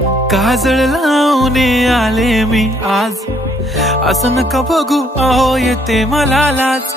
काजळ लावून आले मी आज, असं नका बघू अहो येते मला लाज.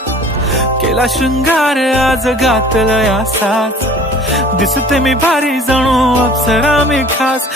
केला शृंगार आज घातलं असाच, दिसते मी भारी जणू अप्सरा मी खास.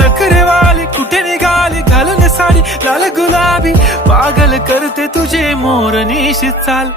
नखरेवाली कुठे निघाली घालून साडी लाल गुलाबी, पागल करते तुझे मोरनीशी चाल.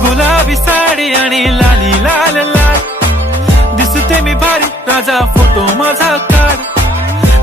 गुलाबी साडी आणि लाली लाल लाल, दिसते मी भारी राजा फोटो माझा काढ.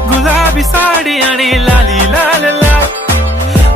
गुलाबी साडी आणि लाली लाल लाल,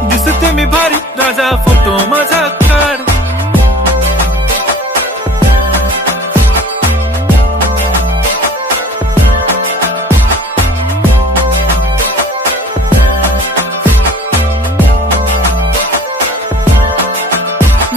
दिसते मी भारी राजा फोटो माझा काढ.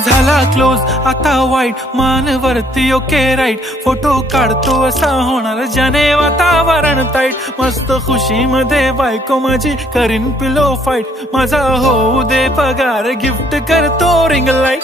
झाला क्लोज आता वाईट, मान वरती ओके राईट. फोटो काढतो असा होणार ज्याने वातावरण ताईट. मस्त खुशी मध्ये बायको माझी करीन पिलो फाईट. माझा होऊ दे पगार गिफ्ट करतो रिंग लाईट.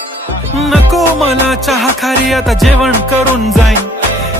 नको मला चहा खारी आता जेवण करून जाईन.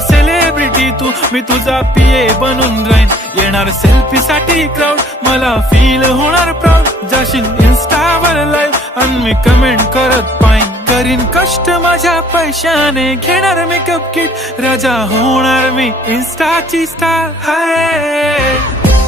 सेलिब्रिटी तू मी तुझा पिये बनून राहीन. येणार सेल्फी साठी क्राऊड मला फील होणार प्राऊड. जाशील इन्स्टावर लाईव्ह आणि मी कमेंट करत पाईन. करीन कष्ट माझ्या पैशाने घेणार मेकअप किट. राजा होणार मी इन्स्टाची स्टार. हाय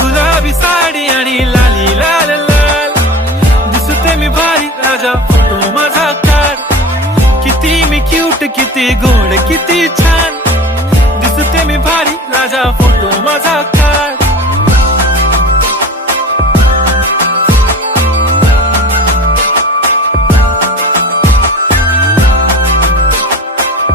गुलाबी साडी आणि लाली लाल लाल, दिसते मी भारी राजा फोटो माझा काढ. किती मी क्यूट किती गोड किती छान, दिसते मी भारी राजा फोटो माझा काढ.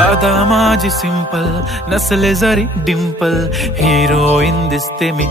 आता माझी सिंपल नसले जरी डिंपल, हिरोईन दिसते मी.